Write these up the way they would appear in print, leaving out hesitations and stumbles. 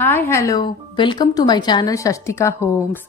Hi hello welcome to my channel Shashtika homes.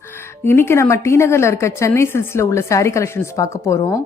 இன்னைக்கு நம்ம D நகர்ல இருக்க சென்னை சில்க்ஸ்ல உள்ள saree கலெக்ஷன்ஸ் பார்க்க போறோம்.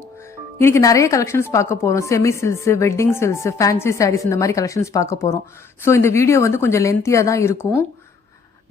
இன்னைக்கு நிறைய கலெக்ஷன்ஸ் பார்க்க போறோம். Semi silks, wedding silks, fancy saris இந்த மாதிரி கலெக்ஷன்ஸ் பார்க்க போறோம். ஸோ இந்த வீடியோ வந்து கொஞ்சம் லென்த்தியா தான் இருக்கும்.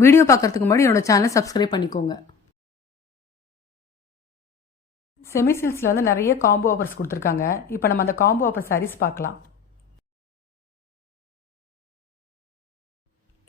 வீடியோ பார்க்கறதுக்கு முன்னாடி என்னோட சேனலை சப்ஸ்கிரைப் பண்ணிக்கோங்க. செமி சில்க்ஸ்ல வந்து நிறைய காம்போ ஆஃபர்ஸ் கொடுத்துருக்காங்க. இப்போ நம்ம அந்த காம்போ ஆஃபர் சாரீஸ் பார்க்கலாம்.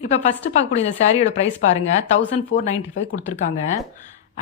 இப்போ ஃபஸ்ட்டு பார்க்கக்கூடிய இந்த சாரியோட ப்ரைஸ் பாருங்கள், 1495 கொடுத்துருக்காங்க.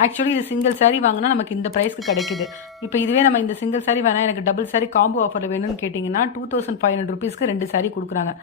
ஆக்சுவலி இது சிங்கிள் சாரீ வாங்கினா நமக்கு இந்த ப்ரைஸ்க்கு கிடைக்குது. இப்போ இதுவே நம்ம இந்த சிங்கிள் சாரீ வேணால் எனக்கு டபுள் சாரீ காம்போ ஆஃபரில் வேணும்னு கேட்டிங்கன்னா 2500 ருபீஸ்க்கு 2 சாரீ கொடுக்குறாங்க.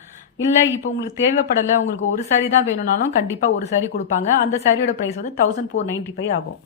இல்லை இப்போ உங்களுக்கு தேவைப்படலை, உங்களுக்கு ஒரு சாரீ தான் வேணும்னாலும் கண்டிப்பாக ஒரு சாரீ கொடுப்பாங்க. அந்த சாரியோட ப்ரைஸ் வந்து 1495 ஆகும்.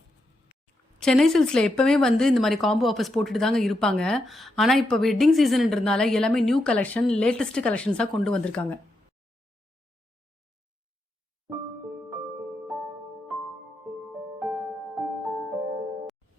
சென்னை சில்க்ஸில் எப்போவே வந்து இந்த மாதிரி காம்போ ஆஃபர்ஸ் போட்டுட்டு தாங்க இருப்பாங்க. ஆனால் இப்போ வெட்டிங் சீசன்ன்றதுனால எல்லாமே நியூ கலெக்ஷன், லேட்டஸ்ட் கலெக்ஷன்ஸாக கொண்டு வந்திருக்காங்க.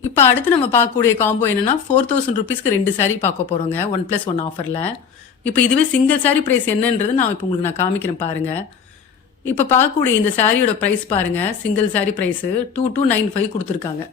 இப்போ அடுத்து நம்ம பார்க்கக்கூடிய காம்போ என்னன்னா 4000 ருபீஸ்க்கு 2 சாரீ பார்க்க போறோங்க, 1+1 ஆஃபர்ல. இப்போ இதுவே சிங்கிள் சாரீ பிரைஸ் என்னன்றது நான் இப்போ உங்களுக்கு காமிக்கிறேன் பாருங்க. இப்போ பார்க்கக்கூடிய இந்த சாரியோட பிரைஸ் பாருங்க, சிங்கிள் சாரீ பிரைஸ் 2295 கொடுத்துருக்காங்க.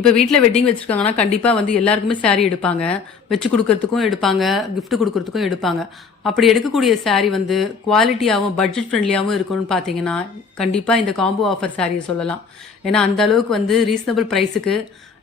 இப்போ வீட்டில் வெட்டிங் வச்சுருக்காங்கன்னா கண்டிப்பாக வந்து எல்லாருக்குமே சாரீ எடுப்பாங்க. வச்சு கொடுக்கறதுக்கும் எடுப்பாங்க, கிஃப்ட் கொடுக்கறதுக்கும் எடுப்பாங்க. அப்படி எடுக்கக்கூடிய சாரீ வந்து குவாலிட்டியாகவும் பட்ஜெட் ஃப்ரெண்ட்லியாகவும் இருக்கும்னு பார்த்தீங்கன்னா கண்டிப்பாக இந்த காம்போ ஆஃபர் சாரியை சொல்லலாம். ஏன்னா அந்த அளவுக்கு வந்து ரீசனபிள் ப்ரைஸுக்கு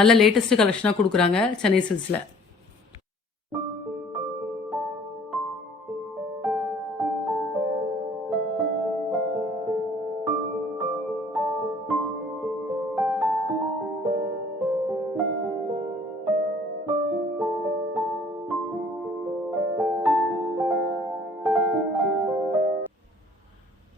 நல்ல லேட்டஸ்ட் கலெக்ஷனாக கொடுக்குறாங்க சென்னை சில்க்ஸில்.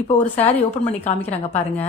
இப்போ ஒரு சாரீ ஓப்பன் பண்ணி காமிக்கிறாங்க பாருங்க.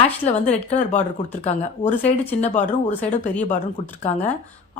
ஆஷில் வந்து ரெட் கலர் பார்டர் கொடுத்துருக்காங்க. ஒரு சைடு சின்ன பார்டரும் ஒரு சைடு பெரிய பார்டரும் கொடுத்துருக்காங்க.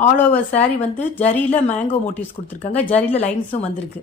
ஆல் ஓவர் சாரீ வந்து ஜரியில் மேங்கோ மோட்டிவ்ஸ் கொடுத்துருக்காங்க. ஜரியில் லைன்ஸும் வந்திருக்கு.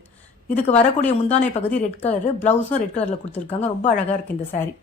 இதுக்கு வரக்கூடிய முந்தானை பகுதி ரெட் கலரு, ப்ளவுஸும் ரெட் கலரில் கொடுத்துருக்காங்க. ரொம்ப அழகாக இருக்குது இந்த சாரீ.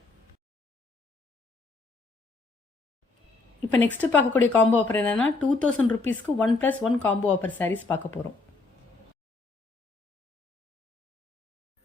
இப்போ நெக்ஸ்ட் பார்க்கக்கூடிய காம்போ ஆஃபர் என்னன்னா 2000 ருபீஸ்க்கு 1+1 காம்போ ஆஃபர் சாரீஸ் பார்க்க போகிறோம்.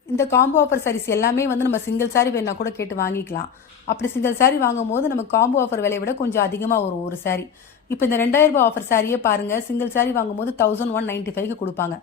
இந்த காம்போ ஆஃபர் சாரீஸ் எல்லாமே வந்து நம்ம சிங்கிள் சாரீ வேணா கூட கேட்டு வாங்கிக்கலாம். அப்படி சிங்கிள் சாரீ வாங்கும் போது நம்ம காம்போ ஆஃபர் விலையை விட கொஞ்சம் அதிகமாக வரும் ஒரு சாரீ. இப்போ இந்த 2000 ரூபாய் ஆஃபர் சாரியே பாருங்கள், சிங்கிள் சாரீ வாங்கும்போது 1195 கொடுப்பாங்க.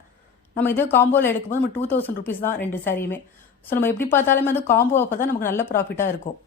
நம்ம இதே காம்போவில் எடுக்கும்போது நம்ம 2000 ருபீஸ் தான் 2 சாரியுமே. ஸோ நம்ம எப்படி பார்த்தாலுமே வந்து காம்போ ஆஃபர் தான் நமக்கு நல்ல ப்ராஃபிட்டாக இருக்கும்.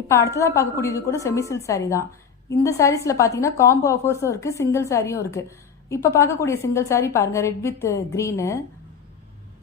இப்போ அடுத்ததாக பார்க்கக்கூடியது கூட செமி சில்க் சாரீ தான். இந்த சாரீஸில் பார்த்தீங்கன்னா காம்போ ஆஃபர்ஸும் இருக்குது, சிங்கிள் சாரியும் இருக்குது. இப்போ பார்க்கக்கூடிய சிங்கிள் சாரீ பாருங்கள், ரெட் வித் க்ரீனு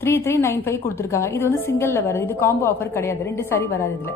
3395 கொடுத்துருக்காங்க. இது வந்து சிங்கிளில் வருது, இது காம்போ ஆஃபர் கிடையாது. 2 சாரீ வராது இதில்.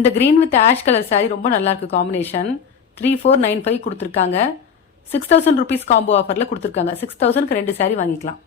இந்த green with ash colour sari ரொம்ப நல்லா இருக்கு காம்பினேஷன். 3495 கொடுத்துருக்காங்க. 6000 ருபீஸ் காம்போ ஆஃபரில் கொடுத்துருக்காங்க. 6000க்கு 2 சாரீ வாங்கிக்கலாம்.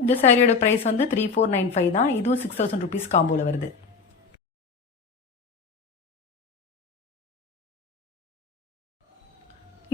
இந்த சாரியோட ப்ரைஸ் வந்து 3495 தான். இதுவும் 6000 ருபீஸ் காம்போவில் வருது.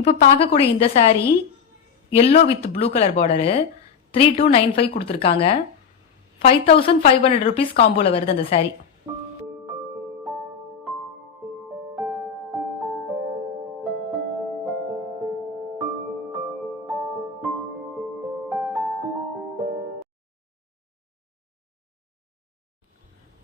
இப்போ பார்க்கக்கூடிய இந்த sari yellow with blue colour border 3295 கொடுத்துருக்காங்க. 5500 ருபீஸ் காம்போவில் வருது அந்த சாரீ.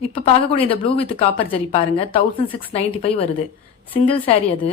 இப்போ பார்க்கக்கூடிய இந்த ப்ளூ வித் காப்பர் ஜரி பாருங்க, 1695 வருது. சிங்கிள் சாரீ அது.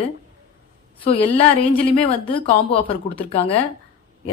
ஸோ எல்லா ரேஞ்சிலையுமே வந்து காம்போ ஆஃபர் கொடுத்துருக்காங்க.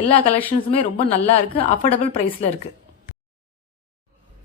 எல்லா கலெக்ஷன்ஸுமே ரொம்ப நல்லா இருக்கு, அஃபோர்டபுள் ப்ரைஸில் இருக்கு.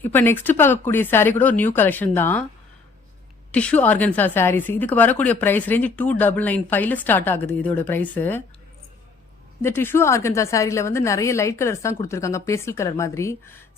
இப்போ நெக்ஸ்ட் பார்க்கக்கூடிய சாரீ கூட ஒரு நியூ கலெக்ஷன் தான். Tissue organza saris. இதுக்கு வரக்கூடிய ப்ரைஸ் ரேஞ்ச் 2995 ஸ்டார்ட் ஆகுது இதோட ப்ரைஸு. இந்த டிஷ்யூ ஆர்கன்சா சாரியில் வந்து நிறைய லைட் கலர்ஸ் தான் கொடுத்துருக்காங்க, பேஸ்டல் கலர் மாதிரி.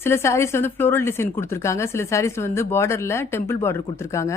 சில சாரீஸ் வந்து ஃப்ளோரல் டிசைன் கொடுத்துருக்காங்க, சில சாரீஸ் வந்து பார்டரில் டெம்பிள் பார்டர் கொடுத்துருக்காங்க.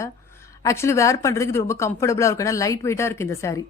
ஆக்சுவலி வேர் பண்ணுறதுக்கு இது ரொம்ப கம்ஃபர்டபுளாக இருக்கும், ஏன்னா லைட் வெயிட்டாக இருக்குது இந்த சாரீ.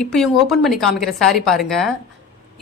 இப்போ இவங்க ஓப்பன் பண்ணி காமிக்கிற saree பாருங்க.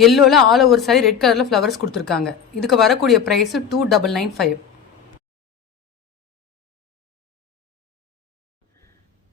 எல்லோவில் ஆல் ஓவர் saree ரெட் கலரில் ஃப்ளவர்ஸ் கொடுத்துருக்காங்க. இதுக்கு வரக்கூடிய ப்ரைஸ் 2995.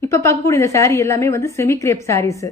இப்போ பார்க்கக்கூடிய இந்த saree எல்லாமே வந்து செமி கிரேப் sarees.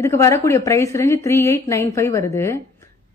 இதுக்கு வரக்கூடிய ப்ரைஸ் ரேஞ்சு 3895 வருது.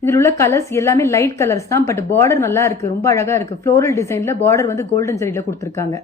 இதில் உள்ள கலர்ஸ் எல்லாமே லைட் கலர்ஸ் தான். பட் பார்டர் நல்லா இருக்கு, ரொம்ப அழகா இருக்கு. ஃப்ளோரல் டிசைன்ல பார்டர் வந்து கோல்டன் ஜெரியில கொடுத்துருக்காங்க.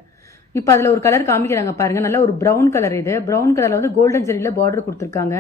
இப்போ அதில் ஒரு கலர் காமிக்கிறாங்க பாருங்க, நல்லா ஒரு ப்ரௌன் கலர். இது ப்ரௌன் கலர்ல வந்து கோல்டன் ஜெரியில பார்டர் கொடுத்துருக்காங்க.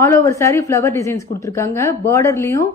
All over saree flower designs கொடுத்துருக்காங்க. பார்டர்லையும்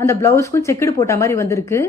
அந்த பிளவுஸ்க்கும் செக்குடு போட்ட மாதிரி வந்திருக்கு.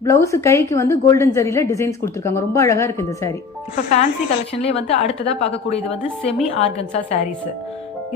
பிளவுஸ் கைக்கு வந்து கோல்டன் ஜரியில டிசைன்ஸ் கொடுத்துருக்காங்க. ரொம்ப அழகா இருக்கு இந்த saree. இப்போ ஃபேன்சி கலெக்ஷன்லேயே வந்து அடுத்ததாக பார்க்கக்கூடியது வந்து செமி ஆர்கன்சா சாரீஸ்.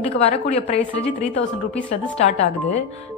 இதுக்கு வரக்கூடிய ப்ரைஸ் ரேஞ்சு 3000 ருபீஸ்லேருந்து ஸ்டார்ட் ஆகுது.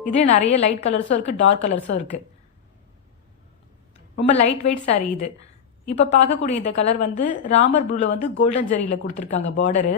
இதே நிறைய லைட் கலர்ஸும் இருக்குது, டார்க் கலர்ஸும் இருக்குது. ரொம்ப லைட் வெயிட் saree இது. இப்போ பார்க்கக்கூடிய இந்த கலர் வந்து ராமர் ப்ளூவில் வந்து கோல்டன் ஜரியில் கொடுத்துருக்காங்க பார்டரு.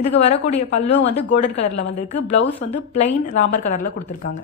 இதுக்கு வரக்கூடிய பல்லும் வந்து கோல்டன் கலரில் வந்திருக்கு. ப்ளவுஸ் வந்து பிளைன் ராமர் கலரில் கொடுத்துருக்காங்க.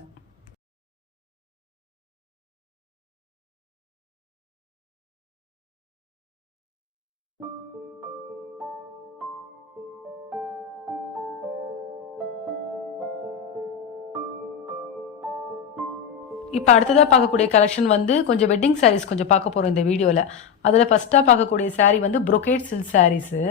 இப்போ அடுத்ததாக பார்க்கக்கூடிய கலெக்ஷன் வந்து கொஞ்சம் வெட்டிங் சாரீஸ் கொஞ்சம் பார்க்க போகிறோம் இந்த வீடியோவில். அதில் ஃபஸ்ட்டாக பார்க்கக்கூடிய saree வந்து brocade silk சாரீஸு.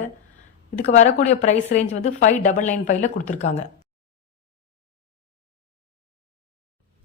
இதுக்கு வரக்கூடிய ப்ரைஸ் ரேஞ்ச் வந்து 5995 கொடுத்துருக்காங்க.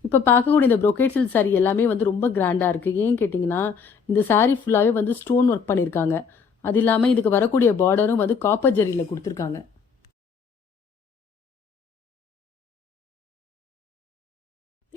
இப்போ பார்க்கக்கூடிய இந்த brocade silk saree எல்லாமே வந்து ரொம்ப கிராண்டாக இருக்குது. ஏன்னு கேட்டிங்கன்னா இந்த saree ஃபுல்லாகவே வந்து ஸ்டோன் ஒர்க் பண்ணியிருக்காங்க. அது இல்லாமல் இதுக்கு வரக்கூடிய பார்டரும் வந்து காப்பர் ஜரியில் கொடுத்துருக்காங்க.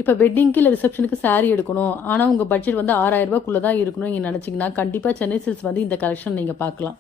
இப்போ வெட்டிங்க்கு இல்லை ரிசப்ஷனுக்கு saree எடுக்கணும், ஆனால் உங்கள் பட்ஜெட் வந்து 6000 ரூபாய்க்குள்ளே தான் இருக்கணும் நீங்கள் நினச்சிங்கன்னா கண்டிப்பாக சென்னை சில்க்ஸ் வந்து இந்த கலெக்ஷன் நீங்கள் பார்க்கலாம்.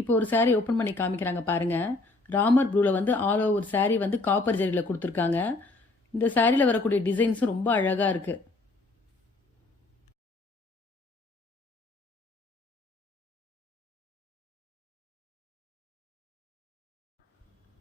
இப்போ ஒரு saree ஓப்பன் பண்ணி காமிக்கிறாங்க பாருங்க. ராமர் ப்ளூவில் வந்து ஆல் ஓவர் saree வந்து காப்பர் ஜரியில் கொடுத்துருக்காங்க. இந்த சாரியில் வரக்கூடிய டிசைன்ஸும் ரொம்ப அழகாக இருக்கு.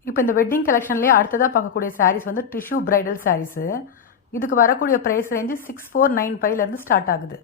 இப்போ இந்த வெட்டிங் கலெக்ஷன்லேயே அடுத்ததாக பார்க்கக்கூடிய sarees வந்து டிஷ்யூ பிரைடல் சாரீஸு. இதுக்கு வரக்கூடிய ப்ரைஸ் ரேஞ்சு 6495 ஸ்டார்ட் ஆகுது.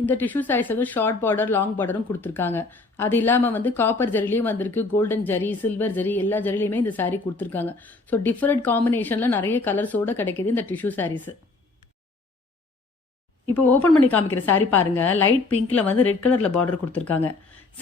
இந்த டிஷ்யூ சாரீஸ் வந்து ஷார்ட் பார்டர் லாங் பார்டரும் கொடுத்துருக்காங்க. அது இல்லாமல் வந்து காப்பர் ஜரிலையும் வந்திருக்கு, கோல்டன் ஜரி, சில்வர் ஜரி, எல்லா ஜரிலையுமே இந்த saree கொடுத்துருக்காங்க. ஸோ டிஃப்ரெண்ட் காம்பினேஷனில் நிறைய கலர்ஸோடு கிடைக்கிது இந்த டிஷ்யூ சாரீஸ். இப்போ ஓப்பன் பண்ணி காமிக்கிற saree பாருங்க, லைட் பிங்க்ல வந்து ரெட் கலரில் பார்டர் கொடுத்துருக்காங்க.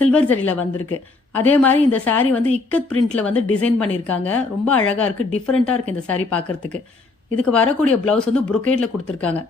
சில்வர் ஜரியில் வந்திருக்கு. அதே மாதிரி இந்த saree வந்து இக்கத் பிரிண்ட்ல வந்து டிசைன் பண்ணியிருக்காங்க. ரொம்ப அழகாக இருக்குது, டிஃப்ரெண்ட்டாக இருக்குது இந்த saree பார்க்கறதுக்கு. இதுக்கு வரக்கூடிய ப்ளவுஸ் வந்து brocade கொடுத்துருக்காங்க.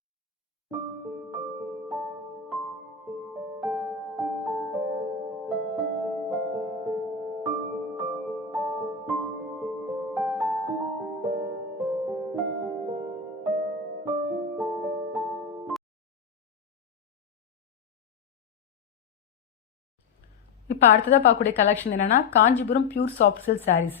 இப்போ அடுத்ததாக பார்க்கக்கூடிய கலெக்ஷன் என்னென்னா Kanchipuram pure soft silk saris.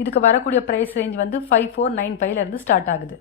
இதுக்கு வரக்கூடிய ப்ரைஸ் ரேஞ்ச் வந்து 5495 ஸ்டார்ட் ஆகுது.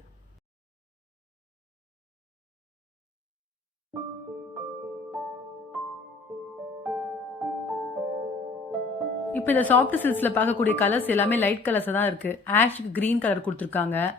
இப்போ இந்த சாஃப்ட் சில்க்ஸில் பார்க்கக்கூடிய கலர்ஸ் எல்லாமே லைட் கலர்ஸ் தான் இருக்குது. ஆஷ்க்கு க்ரீன் கலர் கொடுத்துருக்காங்க.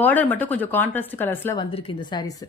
பார்டர் மட்டும் கொஞ்சம் கான்ட்ராஸ்ட் கலர்ஸில் வந்திருக்கு இந்த சாரீஸ்.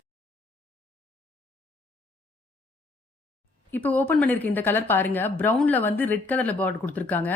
இப்போ ஓப்பன் பண்ணியிருக்க இந்த கலர் பாருங்க, ப்ரௌனில் வந்து ரெட் கலரில் பார்டர் கொடுத்துருக்காங்க.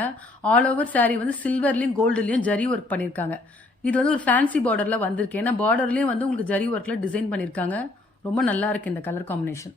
ஆல் ஓவர் saree வந்து சில்வர்லையும் கோல்டுலையும் ஜரி ஒர்க் பண்ணியிருக்காங்க. இது வந்து ஒரு ஃபேன்சி பார்டரில் வந்திருக்கு. ஏன்னா பார்டர்லேயும் வந்து உங்களுக்கு ஜரி ஒர்க்கில் டிசைன் பண்ணியிருக்காங்க. ரொம்ப நல்லா இருக்கு இந்த கலர் காம்பினேஷன்.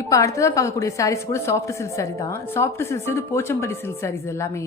இப்போ அடுத்ததாக பார்க்கக்கூடிய சாரீஸ் கூட சாஃப்ட் சில்க் saree தான். சாஃப்ட் சில்க்ஸ் வந்து போச்சம்பள்ளி சில்க் சாரீஸ் எல்லாமே.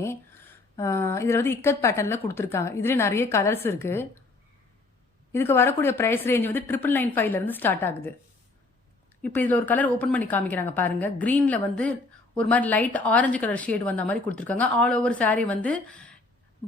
இதில் வந்து இக்கத் பேட்டர்னில் கொடுத்துருக்காங்க. இதுலேயே நிறைய கலர்ஸ் இருக்குது. இதுக்கு வரக்கூடிய ப்ரைஸ் ரேஞ்ச் வந்து 9995 ஸ்டார்ட் ஆகுது. இப்போ இதில் ஒரு கலர் ஓப்பன் பண்ணி காமிக்கிறாங்க பாருங்க. க்ரீனில் வந்து ஒரு மாதிரி லைட் ஆரஞ்சு கலர் ஷேட் வந்த மாதிரி கொடுத்துருக்காங்க. ஆல் ஓவர் saree வந்து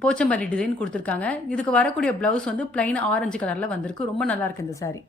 போச்சம்பள்ளி டிசைன் கொடுத்துருக்காங்க. இதுக்கு வரக்கூடிய பிளவுஸ் வந்து பிளைன் ஆரஞ்சு கலரில் வந்திருக்கு. ரொம்ப நல்லா இருக்கு இந்த saree.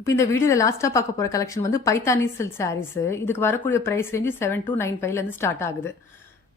இப்போ இந்த வீடியோவில் லாஸ்ட்டாக பார்க்க போகிற கலெக்ஷன் வந்து பைத்தானி சில்க் சாரீஸு. இதுக்கு வரக்கூடிய ப்ரைஸ் ரேஞ்சு 7295 ஸ்டார்ட் ஆகுது.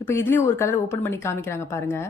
இப்போ இதுலேயும் ஒரு கலர் ஓப்பன் பண்ணி காமிக்கிறாங்க பாருங்கள்.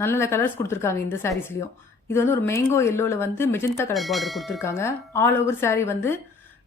நல்ல நல்ல கலர்ஸ் கொடுத்துருக்காங்க இந்த சாரீஸ்லையும். இது வந்து ஒரு மேங்கோ எல்லோவில் வந்து மெஜந்தா கலர் பார்டர் கொடுத்துருக்காங்க. ஆல் ஓவர் saree வந்து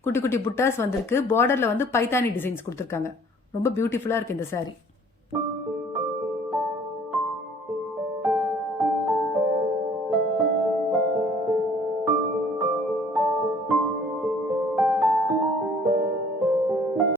குட்டி குட்டி புட்டாஸ் வந்திருக்கு. பார்டரில் வந்து பைத்தானி டிசைன்ஸ் கொடுத்துருக்காங்க. ரொம்ப பியூட்டிஃபுல்லாக இருக்குது இந்த saree.